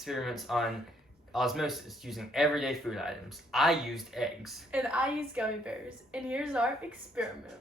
experiments on osmosis using everyday food items. I used eggs. And I used gummy bears. And here's our experiment.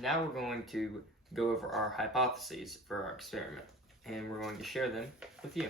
Now we're going to go over our hypotheses for our experiment, and we're going to share them with you.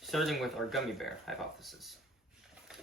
Starting with our gummy bear hypothesis.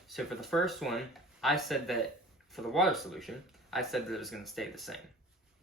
So for the first one, I said that for the water solution, I said that it was going to stay the same.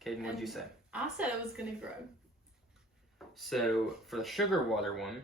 Kayden, what did you say? I said it was going to grow. So for the sugar water one,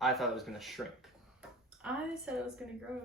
I thought it was going to shrink. I said it was going to grow.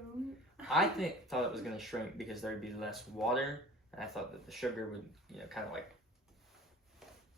I thought it was going to shrink because there would be less water, and I thought that the sugar would, kind of like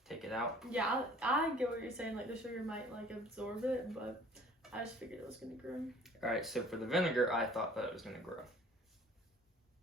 take it out. Yeah, I get what you're saying. Like the sugar might like absorb it, but I just figured it was going to grow. All right, so for the vinegar, I thought that it was going to grow.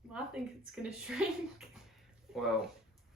Well, I think it's going to shrink. Well,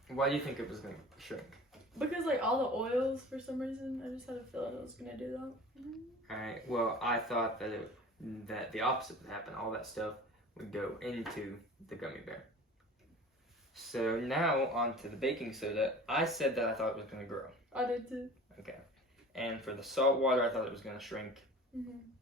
why do you think it was going to shrink? Because like all the oils, for some reason, I just had a feeling it was going to do that. All right, well, I thought that that the opposite would happen. All that stuff would go into the gummy bear. So now on to the baking soda. I said that I thought it was going to grow. I did too. Okay. And for the salt water, I thought it was going to shrink.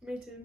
Me too.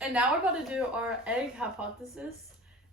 And now we're about to do our egg hypothesis.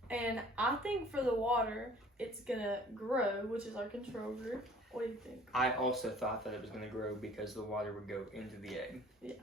And I think for the water, it's going to grow, which is our control group. What do you think? I also thought that it was going to grow because the water would go into the egg. Yeah.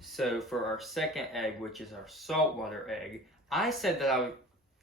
So for our second egg, which is our saltwater egg, I said that I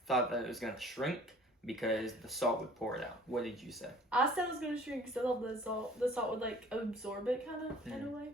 thought that it was going to shrink because the salt would pour it out. What did you say? I said it was going to shrink because I thought the salt would like absorb it kind of in a way.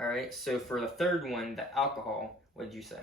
All right, so for the third one, the alcohol, what did you say?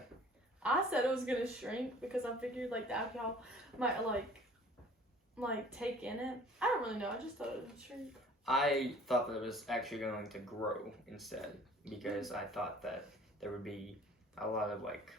I said it was going to shrink because I figured like the alcohol might like take in it. I don't really know. I just thought it would shrink. I thought that it was actually going to grow instead because I thought that there would be a lot of like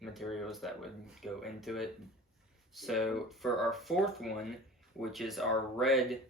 materials that would go into it. So for our fourth one, which is our red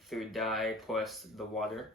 food dye plus the water,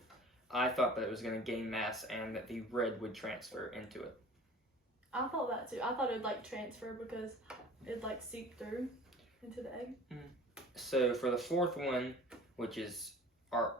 I thought that it was going to gain mass and that the red would transfer into it. I thought that too. I thought it would like transfer because it'd like seep through into the egg. So for the fourth one, which is our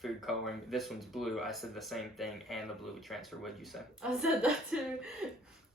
food coloring, this one's blue. I said the same thing, and the blue would transfer. What did you say? I said that too.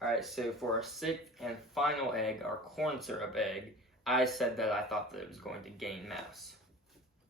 All right, so for our sixth and final egg, our corn syrup egg, I said that I thought that it was going to gain mass.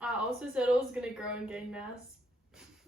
I also said it was going to grow and gain mass.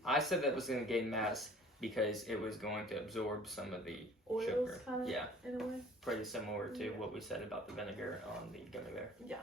I said that it was going to gain mass because it was going to absorb some of the oils, sugar. Kind of, yeah, in a way. Pretty similar to what we said about the vinegar on the gummy bear. Yeah.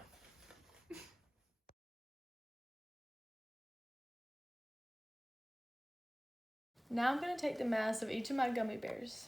Now I'm going to take the mass of each of my gummy bears.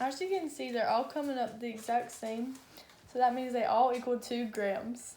As you can see, they're all coming up the exact same. So that means they all equal 2 grams.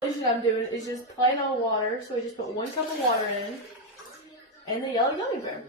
The solution I'm doing is just plain old water. So we just put 1 cup of water in and the yellow gummy bear.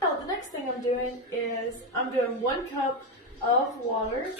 Now the next thing I'm doing is I'm doing 1 cup of water.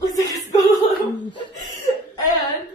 Looks like it's blue. And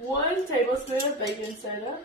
1 tablespoon of baking soda.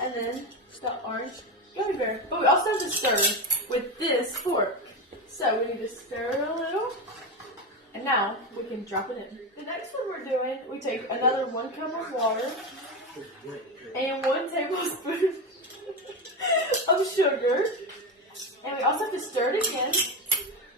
And then the orange gummy bear. But we also have to stir with this fork. So we need to stir it a little. And now we can drop it in. The next one we're doing, we take another 1 cup of water and 1 tablespoon of sugar. And we also have to stir it again.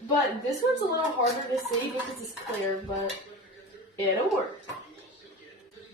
But this one's a little harder to see because it's clear, but it'll work.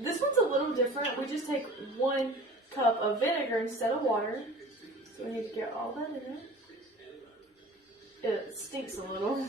This one's a little different. We just take 1 cup of vinegar instead of water. So we need to get all that in there. It stinks a little.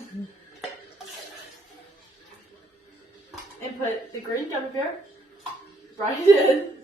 And put the green gummy bear right in.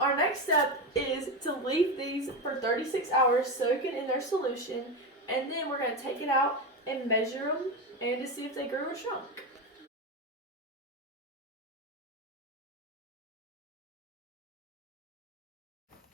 Our next step is to leave these for 36 hours soaking in their solution, and then we're going to take it out and measure them and to see if they grew or shrunk.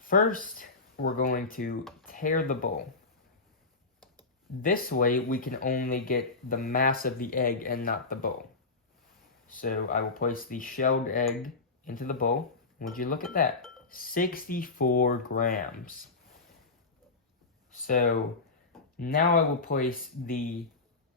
First, we're going to tear the bowl. This way, we can only get the mass of the egg and not the bowl. So I will place the shelled egg into the bowl. Would you look at that? 64 grams. So now I will place the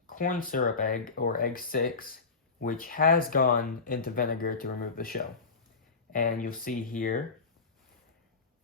corn syrup egg, or egg 6, which has gone into vinegar to remove the shell. And you'll see here,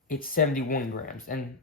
it's 71 grams. And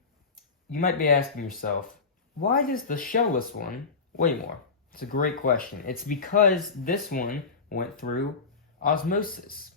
you might be asking yourself, why does the shellless one weigh more? It's a great question. It's because this one went through osmosis.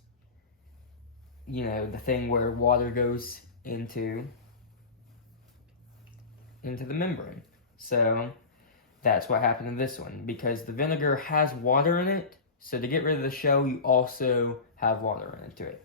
You know, the thing where water goes into the membrane. So that's what happened to this one, because the vinegar has water in it. So to get rid of the shell, you also have water into it.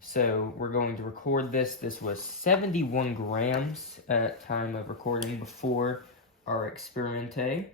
So we're going to record this. This was 71 grams at time of recording before our experimente.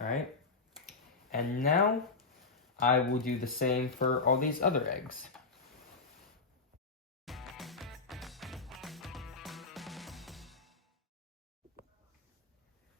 Alright, and now I will do the same for all these other eggs.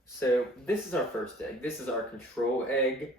So this is our first egg. This is our control egg.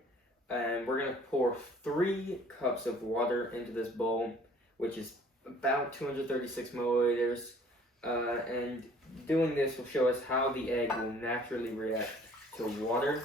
And we're going to pour 3 cups of water into this bowl, which is about 236 milliliters. And doing this will show us how the egg will naturally react to water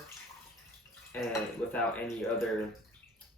and without any other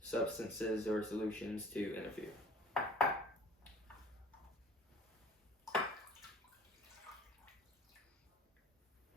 substances or solutions to interfere.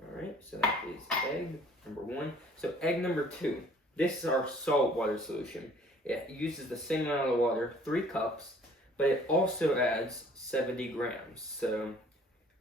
Alright, so that is egg number 1. So egg number 2. This is our salt water solution. It uses the same amount of water, 3 cups, but it also adds 70 grams. So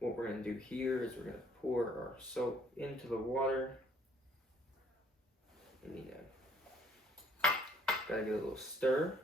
what we're going to do here is we're going to pour our salt into the water. And, gotta get a little stir.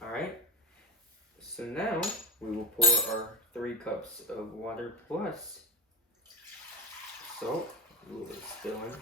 Alright, so now we will pour our 3 cups of water plus salt. A little bit of spilling.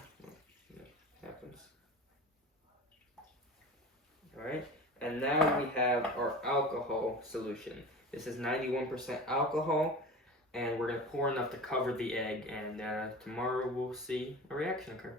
Happens. Alright, and now we have our alcohol solution. This is 91% alcohol, and we're going to pour enough to cover the egg, and tomorrow we'll see a reaction occur.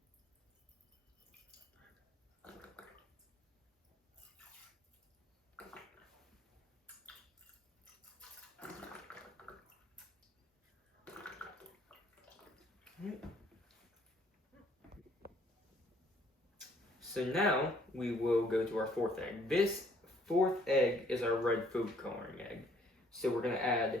So now we will go to our 4th egg. This 4th egg is our red food coloring egg. So we're going to add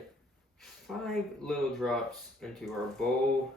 5 little drops into our bowl.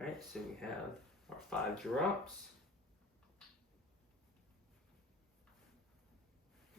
Alright, so we have our 5 drops.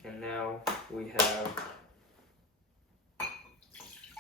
And now we have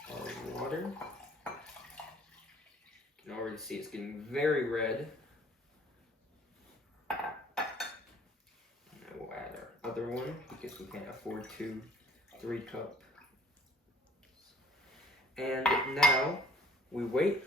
our water. You can already see it's getting very red. And I will add our other one because we can't afford 2 3-cup. And now we wait,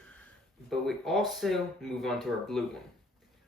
but we also move on to our blue one.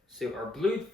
So our blue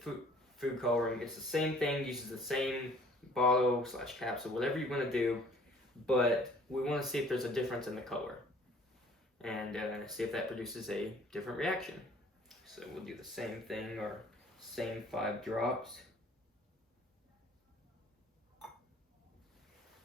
food coloring, it's the same thing, uses the same bottle / capsule, whatever you want to do, but we want to see if there's a difference in the color and see if that produces a different reaction. So we'll do the same thing, our same 5 drops.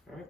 Alright.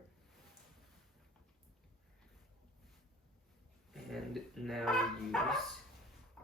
And now we use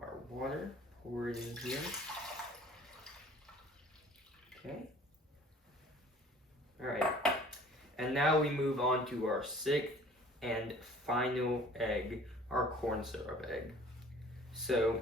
our water, pour it in here. Okay. Alright. And now we move on to our 6th and final egg, our corn syrup egg. So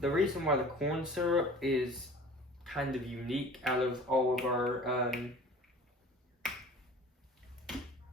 the reason why the corn syrup is kind of unique out of all of our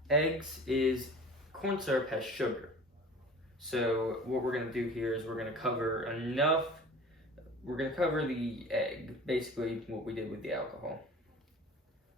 eggs is corn syrup has sugar. So what we're going to do here is we're going to cover the egg, basically what we did with the alcohol.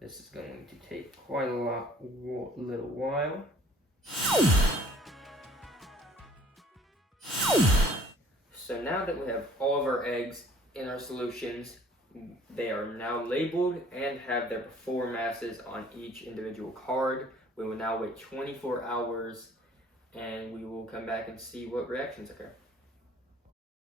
This is going to take quite a little while. So now that we have all of our eggs in our solutions, they are now labeled and have their before masses on each individual card. We will now wait 24 hours and we will come back and see what reactions occur.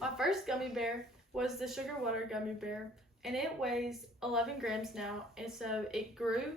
My first gummy bear was the sugar water gummy bear, and it weighs 11 grams now, and so it grew,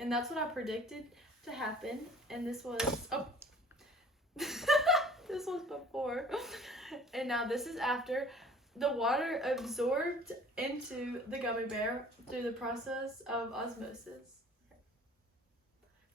and that's what I predicted to happen. And this was this was before, and now this is after. The water absorbed into the gummy bear through the process of osmosis.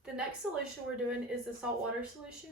The next solution we're doing is the saltwater solution,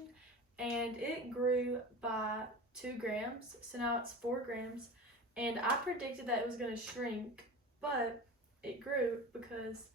and it grew by 2 grams, so now it's 4 grams, and I predicted that it was going to shrink, but it grew because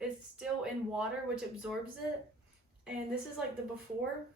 it's still in water, which absorbs it, and this is like the before.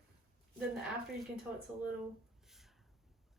Then the after, you can tell it's a little,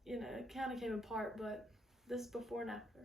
it kind of came apart, but this is before and after.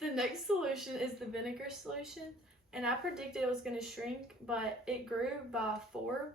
The next solution is the vinegar solution, and I predicted it was going to shrink, but it grew by 4,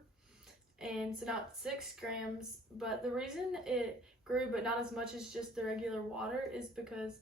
and so now it's 6 grams. But the reason it grew but not as much as just the regular water is because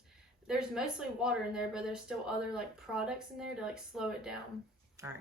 there's mostly water in there, but there's still other like products in there to like slow it down. All right.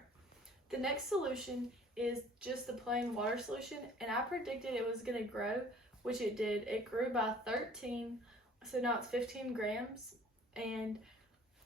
The next solution is just the plain water solution, and I predicted it was going to grow, which it did. It grew by 13, so now it's 15 grams, and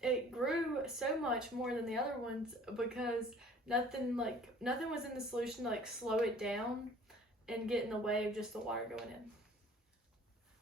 it grew so much more than the other ones because nothing was in the solution to like slow it down and get in the way of just the water going in.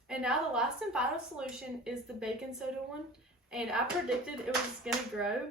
And now the last and final solution is the baking soda one, and I predicted it was going to grow,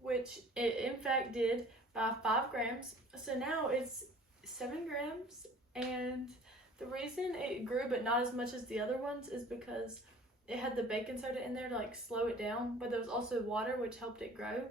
which it in fact did, by 5 grams. So now it's 7 grams, and the reason it grew but not as much as the other ones is because it had the baking soda in there to like slow it down, but there was also water which helped it grow.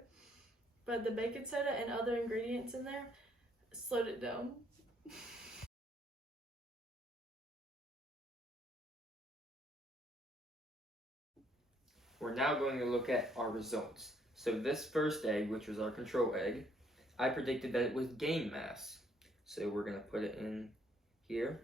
But the baking soda and other ingredients in there slowed it down. We're now going to look at our results. So this first egg, which was our control egg, I predicted that it would gain mass. So we're going to put it in here.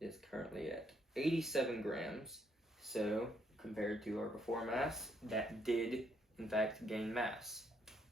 It's currently at 87 grams. So compared to our before mass, that did in fact gain mass.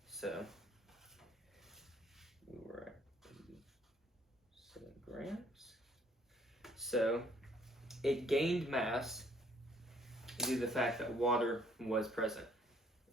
So we were at 87 grams. So it gained mass due to the fact that water was present.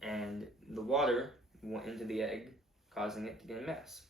And the water went into the egg, causing it to gain mass.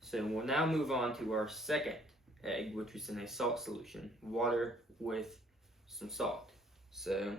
So we'll now move on to our second egg, which was in a salt solution, water with some salt. So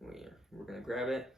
we're going to grab it,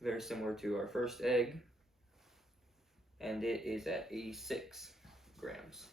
very similar to our first egg, and it is at 86 grams.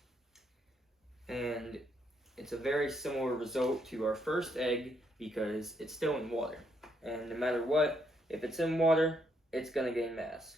And it's a very similar result to our first egg because it's still in water. And no matter what, if it's in water, it's going to gain mass.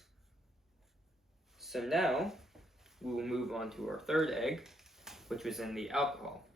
So now we will move on to our third egg, which was in the alcohol.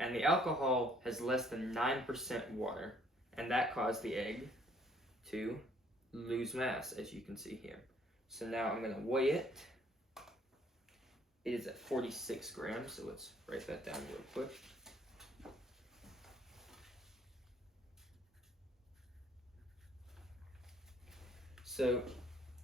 And the alcohol has less than 9% water, and that caused the egg to lose mass, as you can see here. So now I'm going to weigh it. It is at 46 grams, so let's write that down real quick. So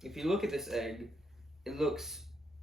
if you look at this egg, it looks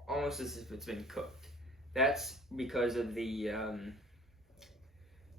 almost as if it's been cooked. That's because of the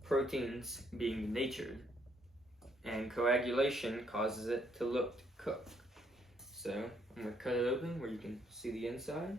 proteins being denatured, and coagulation causes it to look cooked. So I'm going to cut it open where you can see the inside.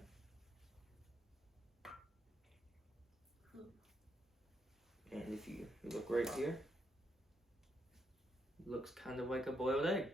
And if you look right here, it looks kind of like a boiled egg.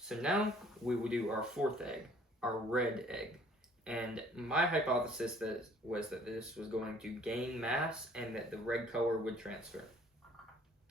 So now we will do our fourth egg, our red egg. And my hypothesis was that this was going to gain mass and that the red color would transfer.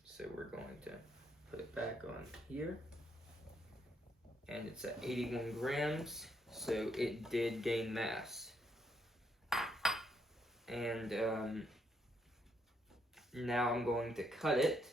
So we're going to put it back on here. And it's at 81 grams, so it did gain mass. And now I'm going to cut it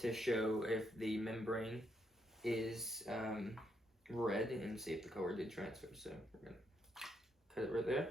to show if the membrane is red and see if the color did transfer. So we're going to cut it right there.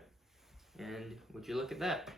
And would you look at that?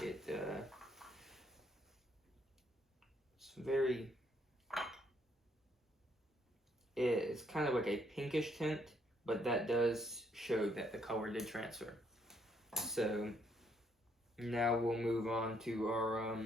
It's it's kind of like a pinkish tint, but that does show that the color did transfer. So now we'll move on to our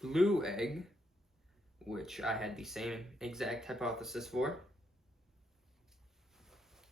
blue egg, which I had the same exact hypothesis for.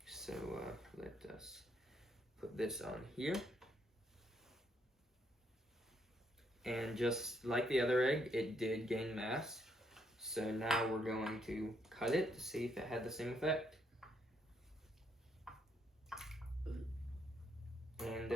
So let us put this on here. And just like the other egg, it did gain mass. So now we're going to cut it to see if it had the same effect. And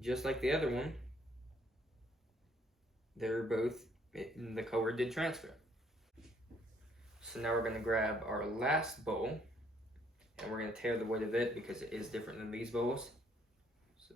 just like the other one, they're both, the color did transfer. So now we're going to grab our last bowl, and we're going to tear the wood of it because it is different than these bowls. So,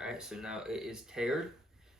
alright, so now it is teared,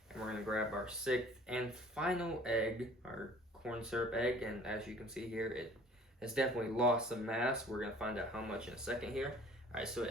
and we're going to grab our sixth and final egg, our corn syrup egg, and as you can see here, it has definitely lost some mass. We're going to find out how much in a second here. Alright, so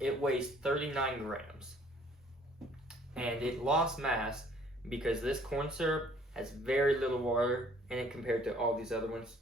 it weighs 39 grams. And it lost mass because this corn syrup has very little water in it compared to all these other ones,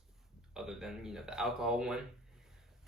other than, you know, the alcohol one.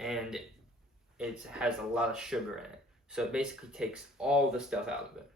And it has a lot of sugar in it. So it basically takes all the stuff out of it.